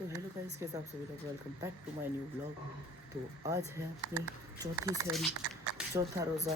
तो hello guys, के हिसाब से welcome back to my new blog. तो आज है अपनी चौथी सहरी, चौथा रोज़ा।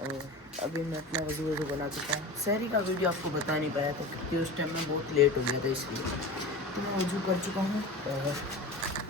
और अभी मैं अपना वज़ू बना चुका हूँ। सहरी का वीडियो आपको बता नहीं पाया था क्योंकि उस टाइम में बहुत लेट हो गया था, इसलिए तो मैं वज़ू कर चुका हूँ और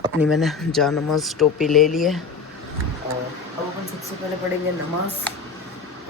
अपनी मैंने जा नमाज टोपी ले ली है। और अब अपन सबसे पहले पढ़ेंगे नमाज,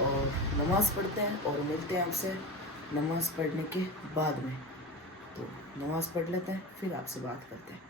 और नमाज़ पढ़ते हैं और मिलते हैं आपसे नमाज़ पढ़ने के बाद में। तो नमाज़ पढ़ लेते हैं, फिर आपसे बात करते हैं।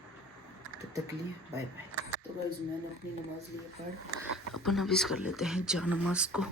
तब तक के लिए बाय बाय। तो गाइस, मैंने अपनी नमाज ली है पढ़। अपन अब इस कर लेते हैं जा नमाज को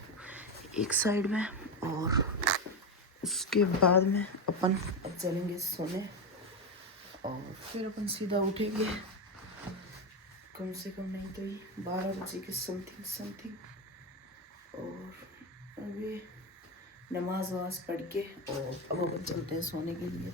एक साइड में, और उसके बाद में अपन अब चलेंगे सोने। और फिर अपन सीधा उठेंगे कम से कम नहीं तो ही 12 बजे के समथिंग। और अभी नमाज वमाज पढ़ के और अब अपन चलते हैं सोने के लिए।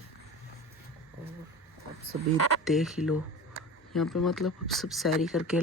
और अब सभी देख ही लो, यहाँ पे मतलब अब सब सैरी करके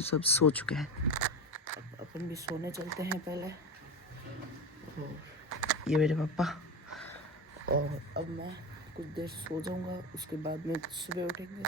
सब सो चुके हैं। अब अपन भी सोने चलते हैं पहले। और ये मेरे पापा। और अब मैं कुछ देर सो जाऊंगा, उसके बाद में सुबह उठेंगे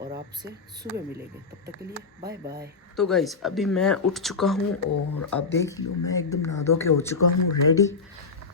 और आपसे सुबह मिलेंगे। तब तक के लिए बाय बाय। तो गाइस, अभी मैं उठ चुका हूँ और आप देख लो मैं एकदम नहा धो के हो चुका हूँ रेडी।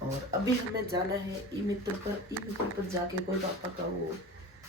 और अभी हमें जाना है ई मित्र पर जाके कोई पापा का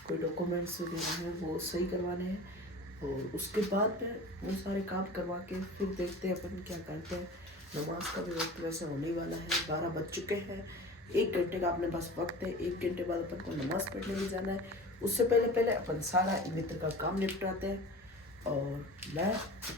कोई डॉक्यूमेंट्स वगैरह हैं वो सही करवाने हैं। और उसके बाद में वो सारे काम करवा के फिर देखते हैं अपन क्या करते हैं। नमाज का भी वक्त वैसे होने ही वाला है, 12 बज चुके हैं। 1 घंटे का अपने पास वक्त है, 1 घंटे बाद अपन को नमाज पढ़ने भी जाना है। उससे पहले अपन सारा ई मित्र का काम निपटाते हैं। और मैं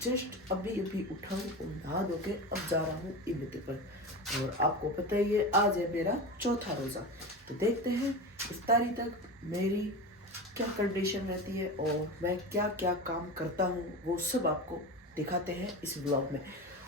जस्ट अभी उठा हूँ और नहा धो के अब जा रहा हूँ ई मित्र पर। और आपको पता ही है आज है मेरा चौथा रोज़ा। तो देखते हैं इफ्तारी तक मेरी क्या कंडीशन रहती है और मैं क्या क्या काम करता हूँ, वो सब आपको दिखाते हैं इस व्लॉग में।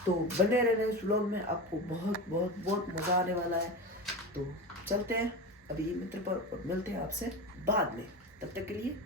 तो बने रहने इस व्लॉग में, आपको बहुत बहुत बहुत मज़ा आने वाला है। तो चलते हैं अभी ई मित्र पर और मिलते हैं आपसे बाद में। तब तक के लिए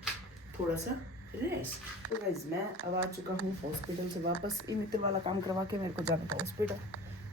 थोड़ा सा रेस्ट। तो गाइस, मैं अब आ चुका हूँ हॉस्पिटल से वापस। ई मित्र वाला काम करवा के मेरे को जाना था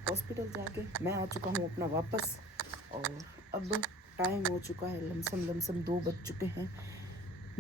हॉस्पिटल जाके मैं आ चुका हूँ अपना वापस। और अब टाइम हो चुका है लमसम 2 बज चुके हैं।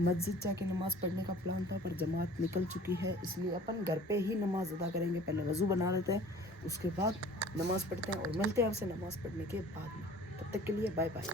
मस्जिद जाके नमाज़ पढ़ने का प्लान था पर जमात निकल चुकी है, इसलिए अपन घर पे ही नमाज़ अदा करेंगे। पहले वज़ू बना लेते हैं, उसके बाद नमाज़ पढ़ते हैं और मिलते हैं आपसे नमाज़ पढ़ने के बाद में। तब तक के लिए बाय बाय।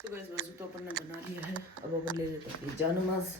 तो गाइस, वज़ू तो अपन ने बना लिया है, अब अपन ले लेते हैं जा नमाज।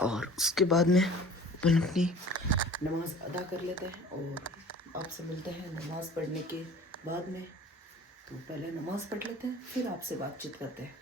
और उसके बाद में अपन अपनी नमाज अदा कर लेते हैं और आपसे मिलते हैं नमाज पढ़ने के बाद में। तो पहले नमाज पढ़ लेते हैं, फिर आपसे बातचीत करते हैं।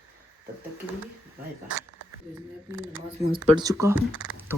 तब तक के लिए बाय बाय। मैं अपनी नमाज पढ़ चुका हूँ, तो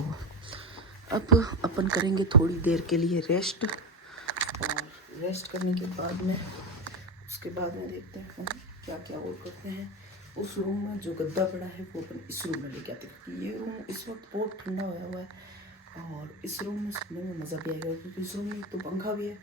अब अपन करेंगे थोड़ी देर के लिए रेस्ट। और रेस्ट करने के बाद में उसके बाद में देखते हैं क्या क्या और करते हैं। उस रूम में जो गद्दा पड़ा है वो अपन इस रूम में लेके आते हैं, क्योंकि ये रूम इस वक्त बहुत ठंडा होया हुआ है और इस रूम में सोने में मज़ा भी आएगा, क्योंकि इस रूम में तो पंखा भी है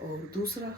और दूसरा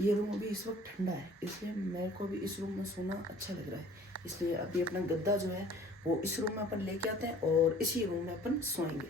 ये रूम अभी इस वक्त ठंडा है, इसलिए मेरे को भी इस रूम में सोना अच्छा लग रहा है। इसलिए अभी अपना गद्दा जो है वो इस रूम में अपन लेके आते हैं और इसी रूम में अपन सोएंगे।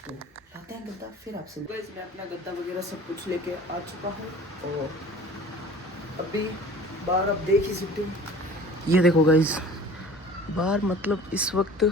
तो लाते हैं गद्दा, फिर आपसे मैं अपना गद्दा वगैरह सब कुछ लेके आ चुका हूँ। और अभी बाहर आप देख ही सकते हो, ये देखो गाइस, बाहर मतलब इस वक्त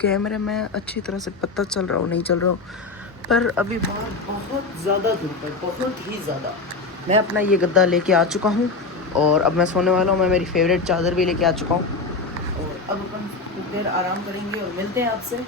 कैमरे में अच्छी तरह से पता चल रहा हो नहीं चल रहा हो, पर अभी बाहर बहुत ज़्यादा धूप है, बहुत ही ज़्यादा। मैं अपना ये गद्दा लेके आ चुका हूँ और अब मैं सोने वाला हूँ। मैं मेरी फेवरेट चादर भी लेके आ चुका हूँ और अब अपन कुछ देर आराम करेंगे और मिलते हैं आपसे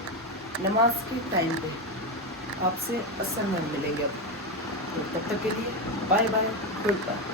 नमाज के टाइम पे। आपसे असर में मिलेंगे अब। तो तब तक के लिए बाय बाय, गुड बाय।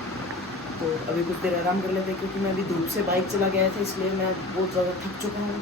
तो अभी कुछ देर आराम कर लेते हैं, क्योंकि मैं अभी धूप से बाइक चला गया था, इसलिए मैं बहुत ज़्यादा थक चुका हूँ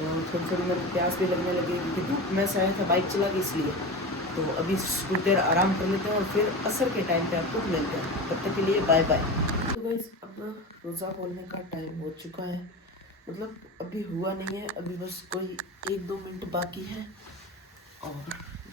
और थोड़ी मेरे को प्यास भी लगने लगी, क्योंकि धूप में से आया था बाइक चला के, इसलिए। तो अभी कुछ देर आराम कर लेते हैं और फिर असर के टाइम पे आपको मिलते हैं। तब तक के लिए बाय बाय। तो गाइस, अब रोज़ा खोलने का टाइम हो चुका है, मतलब अभी हुआ नहीं है, अभी बस कोई 1-2 मिनट बाकी है। और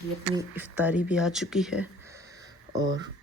ये अपनी इफ्तारी भी आ चुकी है और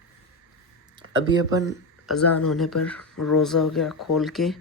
अभी अपन अजान होने पर रोज़ा वगैरह खोल के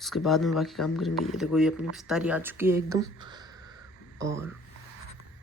उसके बाद में बाकी काम करेंगे। ये देखो, ये अपनी इफ्तारी आ चुकी है एकदम, और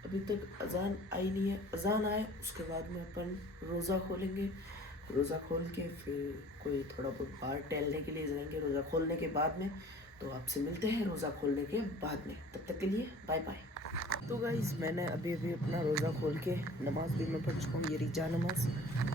अभी तक अजान आई नहीं है। अजान आए उसके बाद में अपन रोज़ा खोलेंगे। रोज़ा खोल के फिर कोई थोड़ा बहुत बाहर टहलने के लिए जाएंगे रोज़ा खोलने के बाद में। तो आपसे मिलते हैं रोज़ा खोलने के बाद में, तब तक के लिए बाय बाय। तो गाइस, मैंने अभी अभी अपना रोज़ा खोल के नमाज़ भी मैं पढ़ चुका हूँ, ये रिजा नमाज,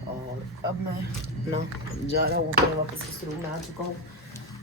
और अब मैं अपना जा रहा हूँ अपने वापस इस रूम में आ चुका हूँ।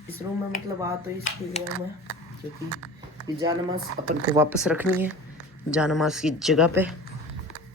इस रूम में मतलब आ तो इसलिए गया मैं क्योंकि ये जा नमाज अपन को वापस रखनी है जा नमाज की जगह पे।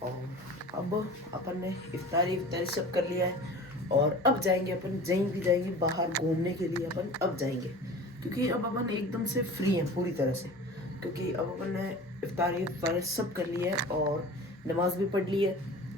और अब अपन ने इफ्तारी सब कर लिया है, और अब जाएंगे अपन, कहीं भी जाएंगे बाहर घूमने के लिए। अपन अब जाएंगे क्योंकि अब अपन एकदम से फ्री हैं पूरी तरह से, क्योंकि अब अपन ने इफ्तारी सब कर लिया है और नमाज भी पढ़ ली है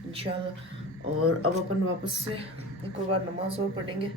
इंशाल्लाह। और अब अपन वापस से एक बार नमाज और पढ़ेंगे,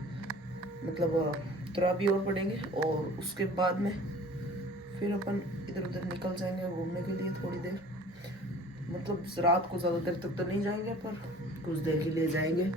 मतलब तरावी और पढ़ेंगे, और उसके बाद में फिर अपन इधर उधर निकल जाएंगे घूमने के लिए थोड़ी देर। मतलब रात को ज़्यादा देर तक तो नहीं जाएंगे, पर कुछ देर के लिए जाएंगे,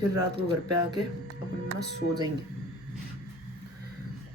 फिर रात को घर पे आके अपन ना सो जाएंगे।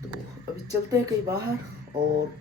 तो अभी चलते हैं कहीं बाहर और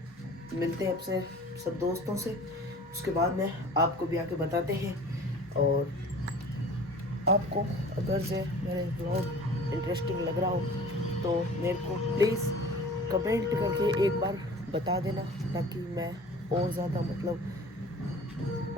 मिलते हैं अपने सब दोस्तों से। उसके बाद में आपको भी आके बताते हैं, और आपको अगर से मेरे ब्लॉग इंटरेस्टिंग लग रहा हो तो मेरे को प्लीज़ कमेंट करके एक बार बता देना, ताकि मैं और ज़्यादा मतलब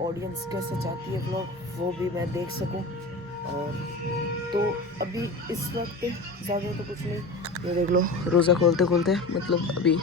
ऑडियंस कैसे चाहती है ब्लॉग वो भी मैं देख सकूं। और तो अभी इस वक्त ज़्यादा तो कुछ नहीं, ये देख लो रोज़ा खोलते खोलते मतलब अभी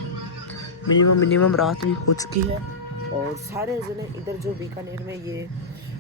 मिनिमम रात भी हो चुकी है। और सारे जने इधर जो बीकानेर में ये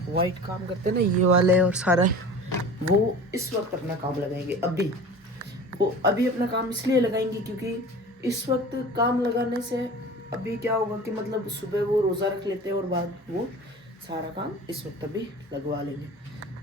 वाइट काम करते हैं ना, ये वाले और सारा, वो इस वक्त अपना काम लगाएंगे। वो अभी अपना काम इसलिए लगाएंगे क्योंकि इस वक्त काम लगाने से अभी क्या होगा कि मतलब सुबह वो रोज़ा रख लेते हैं और बाद वो सारा काम इस वक्त अभी लगवा लेंगे।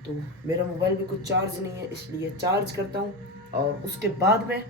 तो मेरा मोबाइल भी कुछ चार्ज नहीं है, इसलिए चार्ज करता हूँ, और उसके बाद में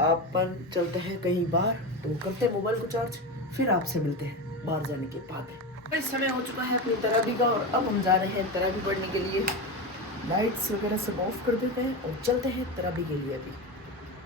अपन चलते हैं कहीं बाहर, तो करते हैं मोबाइल को चार्ज, फिर आपसे मिलते हैं बाहर जाने के बाद। इस समय हो चुका है अपनी तरावी का, और अब हम जा रहे हैं तरावी पढ़ने के लिए। लाइट्स वगैरह सब ऑफ कर देते हैं और चलते हैं तरावी के लिए। अभी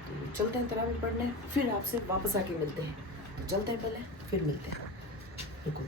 तो चलते हैं तरावी पढ़ने, फिर आपसे वापस आके मिलते हैं। तो चलते हैं पहले, फिर मिलते हैं। रुको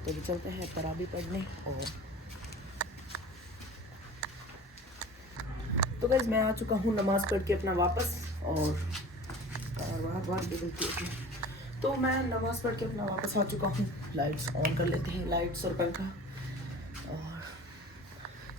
तो भी चलते हैं तरावी पढ़ने। और तो गाइस, मैं आ चुका हूँ नमाज पढ़ के अपना वापस, और बाहर बदलती है। तो मैं नमाज पढ़ के अपना वापस आ चुका हूँ। लाइट्स ऑन कर लेते हैं, लाइट्स और पंखा। और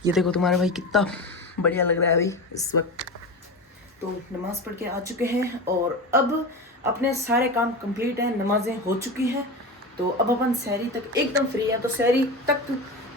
ये देखो तुम्हारा भाई कितना बढ़िया लग रहा है अभी इस वक्त। तो नमाज पढ़ के आ चुके हैं, और अब अपने सारे काम कंप्लीट हैं, नमाजें हो चुकी हैं। तो अब अपन सहरी तक एकदम फ्री है। तो सहरी तक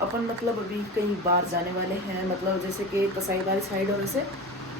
अपन मतलब अभी कहीं बाहर जाने वाले हैं, मतलब जैसे कि कसाईबारी साइड और ऐसे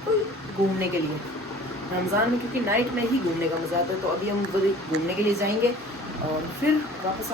कोई घूमने के लिए रमज़ान में, क्योंकि नाइट में ही घूमने का मज़ा आता है। तो अभी हम घूमने के लिए जाएंगे, और फिर वापस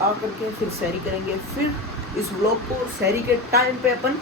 आ करके फिर सहरी करेंगे। फिर इस व्लॉग को सहरी के टाइम पे अपन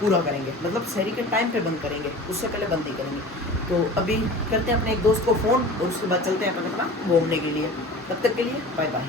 पूरा करेंगे, मतलब सहरी के टाइम पे बंद करेंगे, उससे पहले बंद नहीं करेंगे। तो अभी करते हैं अपने एक दोस्त को फ़ोन, और उसके बाद चलते हैं अपन अपना घूमने के लिए। तब तक के लिए बाय बाय।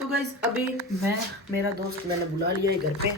तो गाइज़, अभी मेरा दोस्त मैंने बुला लिया है घर पे।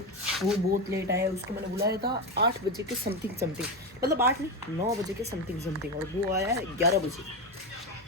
वो बहुत लेट आया, उसको मैंने बुलाया था 8 बजे के समथिंग, मतलब 8 नहीं 9 बजे के समथिंग, और वो आया है 11 बजे।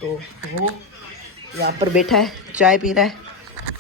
तो वो यहाँ पर बैठा है, चाय पी रहा है,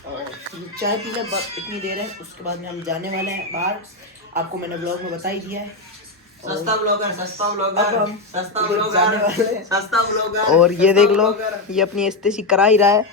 और चाय पी रहा इतनी देर है। उसके बाद में हम जाने वाले हैं बाहर, आपको मैंने ब्लॉग में बता ही दिया है। सस्ता ब्लॉगर और ये देख लो, ये अपनी एस्तेसी करा ही रहा है।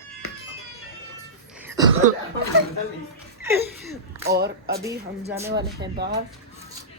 और अभी हम जाने वाले हैं बाहर,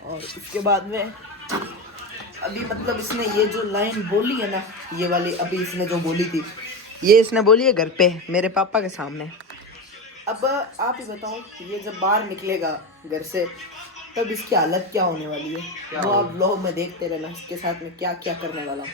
और उसके बाद में अभी मतलब इसने ये जो लाइन बोली है ना, ये वाली अभी इसने जो बोली थी, ये इसने बोली है घर पे मेरे पापा के सामने। अब आप ही बताओ, ये जब बाहर निकलेगा घर से तब इसकी हालत क्या होने वाली है, वो आप व्लॉग में देखते रहना इसके साथ में क्या क्या करने वाला हूँ।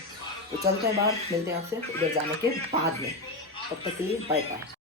तो चलते हैं बाहर, मिलते हैं आपसे उधर जाने के बाद में। तब तक के लिए bye bye.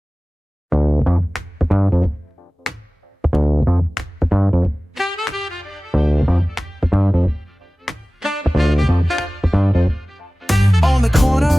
On the corner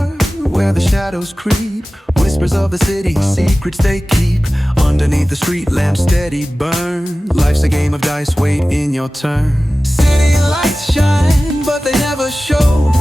where the shadow shadows creep, whispers of the city, secrets they keep. Underneath the street lamp steady burn. Life's a game of dice, wait in your turn. City lights shine, but they never show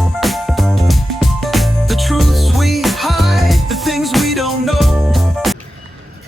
the truths we hide, the things we don't know.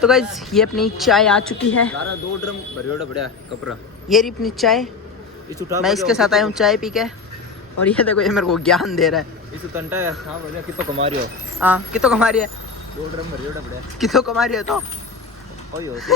तो guys ये अपनी चाय आ चुकी है। 2 drum भरियोड़ा बढ़िया कपड़ा। ये रही अपनी चाय। इस उठा मैं इसके साथ आया हूँ चाय पी के। और ये देखो ये मेरे को ज्ञान दे रहा है। इस तंटा है हां बढ़िया कितो कमा रही हो। हाँ कितो कमा रही है। 2 ड्रम भरियोड़ा बढ़िया कितो कमा रही है तो ओए होती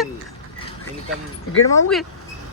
इनकम गिनवाऊंगी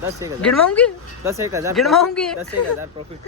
10-1000 गिनवाऊंगी 10-1000 गिनवाऊंगी 10-1000 प्रॉफिट।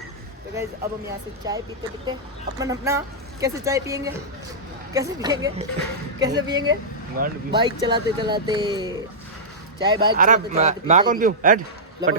तो गाइस अब हम यहाँ से चाय पीते पीते अपना कैसे चाय पियेंगे कैसे पियेंगे कैसे पियेंगे बाइक चलाते चलाते चाय बाइक अरे मैं कौन पीऊं हट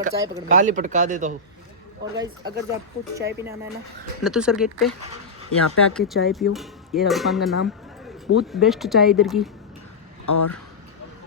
चाय पकड़ काली पटका देता हूं। और गाइस अगर जो आपको चाय पीना आना है ना नतू सर गेट पे यहाँ पे आके चाय पियो। ये रहा दुकान का नाम। बहुत बेस्ट चाय इधर की। और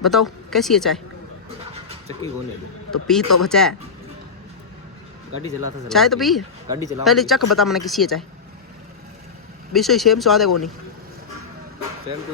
बताओ कैसी है चाय। चक्की कौन है तो पी तो बचा है गाड़ी चलाता चाय तो पी गाड़ी चला पहले चक बता मैंने किसी है चाय बीसो सेम स्वाद है कोनी। सेम तो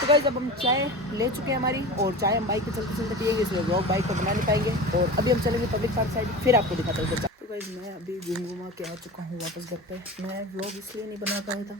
तो गाइस अब हम चाय ले चुके हैं हमारी और चाय हम बाइक पे चलते चलते पिएंगे। इसमें व्लॉग बाइक पर बना नहीं पाएंगे। और अभी हम चलेंगे पब्लिक पार्क साइड फिर आपको दिखाता हूँ। तो गाइस मैं अभी घूम के आ चुका हूँ वापस घर पे। मैं व्लॉग इसलिए नहीं बना पाया था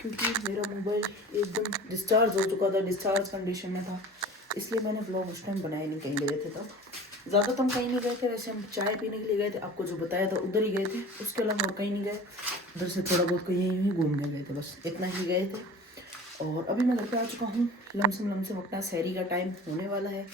क्योंकि मेरा मोबाइल एकदम डिस्चार्ज हो चुका था, डिस्चार्ज कंडीशन में था। इसलिए मैंने व्लॉग उस टाइम बनाया नहीं। कहीं गए थे तब ज़्यादा तो हम कहीं नहीं गए थे। वैसे हम चाय पीने के लिए गए थे, आपको जो बताया था उधर ही गए थे। उसके अलावा और कहीं नहीं गए। उधर से थोड़ा बहुत कहीं यूँ ही घूमने गए थे, बस इतना ही गए थे। और अभी मैं घर पे आ चुका हूँ। लमसम अपना सहरी का टाइम होने वाला है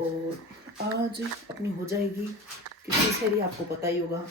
और आज अपनी हो जाएगी कितनी सहरी आपको पता ही होगा।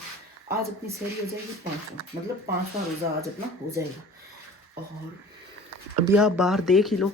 आज अपनी सहरी हो जाएगी 5वां, मतलब 5वां रोज़ा आज अपना हो जाएगा। और अभी आप बाहर देख ही लो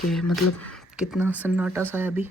कि मतलब कितना सन्नाटा सा है अभी।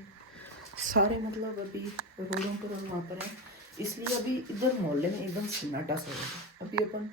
सारे मतलब अभी रोडों पर और वहाँ पर हैं, इसलिए अभी इधर मोहल्ले में एकदम सन्नाटा सा होगा। अभी अपन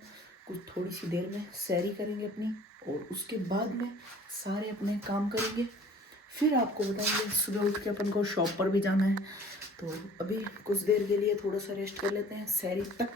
कुछ थोड़ी सी देर में सैरी करेंगे अपनी और उसके बाद में सारे अपने काम करेंगे। फिर आपको बताएंगे सुबह उठ के अपन को शॉप पर भी जाना है। तो अभी कुछ देर के लिए थोड़ा सा रेस्ट कर लेते हैं सैरी तक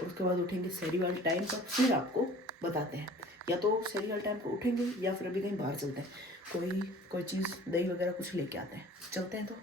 और उसके बाद उठेंगे सैरी वाले टाइम पर। फिर आपको बताते हैं या तो सैरी वाले टाइम पर उठेंगे या फिर अभी कहीं बाहर चलते हैं, कोई चीज़ दही वगैरह कुछ लेके आते हैं। चलते हैं तो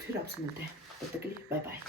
फिर आपसे मिलते हैं, तब तक के लिए बाय बाय।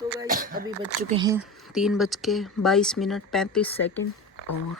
तो गाइस अभी बज चुके हैं 3:22:35 और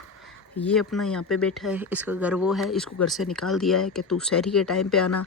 ये अपना यहाँ पे बैठा है। इसका घर वो है, इसको घर से निकाल दिया है कि तू सहरी के टाइम पे आना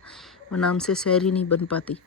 वरना हमसे सहरी नहीं बन पाती,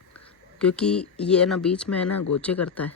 क्योंकि ये है ना बीच में है ना गोचे करता है।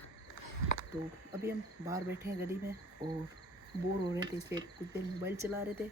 तो अभी हम बाहर बैठे हैं गली में और बोर हो रहे थे इसलिए कुछ देर मोबाइल चला रहे थे।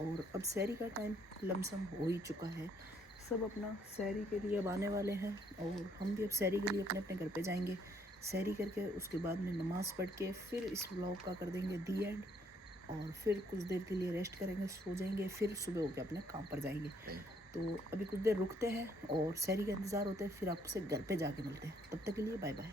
और अब सहरी का टाइम लमसम हो ही चुका है। सब अपना सहरी के लिए अब आने वाले हैं और हम भी अब सहरी के लिए अपने अपने घर पे जाएंगे। सहरी करके उसके बाद में नमाज़ पढ़ के फिर इस व्लॉग का कर देंगे दी एंड और फिर कुछ देर के लिए रेस्ट करेंगे, सो जाएंगे, फिर सुबह होकर अपने काम पर जाएंगे। तो अभी कुछ देर रुकते हैं और सहरी का इंतज़ार होता है, फिर आपसे घर पे जाके मिलते हैं। तब तक के लिए बाय बाय।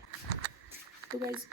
तो गाइज़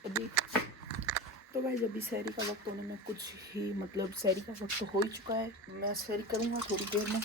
अभी सहरी का वक्त होने में कुछ ही मतलब सहरी का वक्त तो हो ही चुका है। मैं सहरी करूँगा थोड़ी देर में।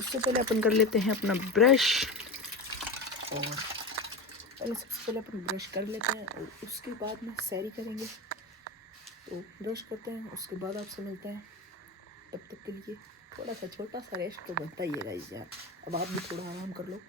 उससे पहले अपन कर लेते हैं अपना ब्रश और सबसे पहले अपन ब्रश कर लेते हैं और उसके बाद में सहरी करेंगे। तो ब्रश करते हैं, उसके बाद आपसे मिलते हैं। तब तक के लिए थोड़ा सा छोटा सा रेस्ट तो बनता ही है गाइस यार। अब आप भी थोड़ा आराम कर लो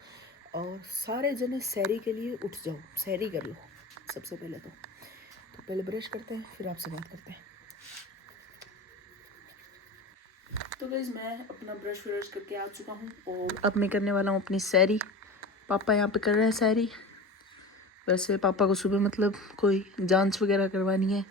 और सारे जने सहरी के लिए उठ जाओ, सहरी कर लो सबसे पहले। तो पहले ब्रश करते हैं फिर आपसे बात करते हैं। तो गाइस मैं अपना ब्रश व्रश करके आ चुका हूँ और अब मैं करने वाला हूँ अपनी सहरी। पापा यहाँ पे कर रहे हैं सहरी। वैसे पापा को सुबह मतलब कोई जांच वगैरह करवानी है,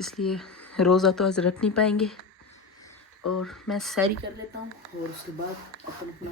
इसलिए रोज़ा तो आज रख नहीं पाएंगे और मैं सहरी कर लेता हूँ और उसके बाद अपन अपना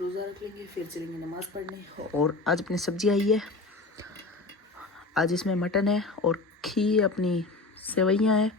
रोज़ा रख लेंगे, फिर चलेंगे नमाज़ पढ़ने। और आज अपनी सब्ज़ी आई है, आज इसमें मटन है और खीर, अपनी सेवइयाँ हैं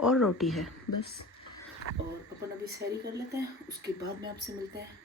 और रोटी है बस। और अपन अभी सहरी कर लेते हैं, उसके बाद में आपसे मिलते हैं।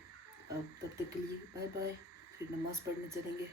अब तब तक के लिए बाय बाय, फिर नमाज़ पढ़ने चलेंगे।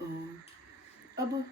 और अब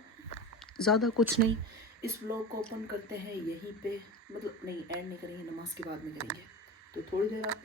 ज़्यादा कुछ नहीं, इस व्लॉग को ओपन करते हैं यहीं पे, मतलब नहीं एंड नहीं करेंगे, नमाज के बाद में करेंगे। तो थोड़ी देर आप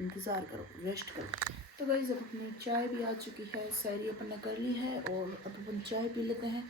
इंतज़ार करो, रेस्ट करो। तो गाइस अब अपनी चाय भी आ चुकी है, सहरी अपन ने कर ली है और अब अपन चाय पी लेते हैं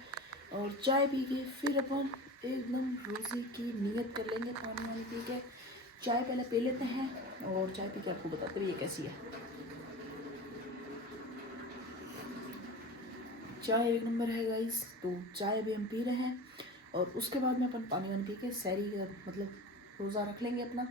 और चाय पी के फिर अपन एकदम रोज़े की नियत कर लेंगे, पानी वानी पी के। चाय पहले पी लेते हैं और चाय पी के आपको बताते हुए ये कैसी है। चाय एक नंबर है गाइस। तो चाय भी हम पी रहे हैं और उसके बाद में अपन पानी वानी पी के सैरी का मतलब रोज़ा रख लेंगे, अपना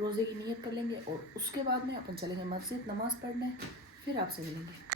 रोज़े की नियत कर लेंगे और उसके बाद में अपन चलेंगे मस्जिद नमाज़ पढ़ने, फिर आपसे मिलेंगे।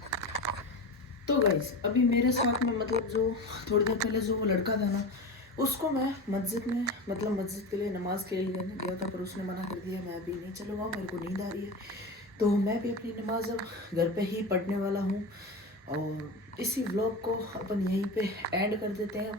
तो गाइस अभी मेरे साथ में मतलब जो थोड़ी देर पहले जो वो लड़का था ना, उसको मैं मस्जिद में मतलब मस्जिद के लिए नमाज़ के लिए गया था, पर उसने मना कर दिया, मैं अभी नहीं चलूँगा, मेरे को नींद आ रही है। तो मैं भी अपनी नमाज़ अब घर पे ही पढ़ने वाला हूँ और इसी व्लॉग को अपन यहीं पे एंड कर देते हैं।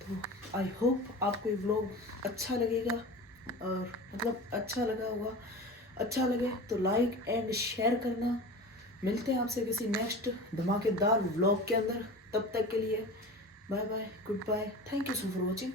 तो आई होप आपको ये व्लॉग अच्छा लगेगा और मतलब अच्छा लगा होगा। अच्छा लगे तो लाइक एंड शेयर करना। मिलते हैं आपसे किसी नेक्स्ट धमाकेदार व्लॉग के अंदर। तब तक के लिए bye bye, good bye, thank you so for watching.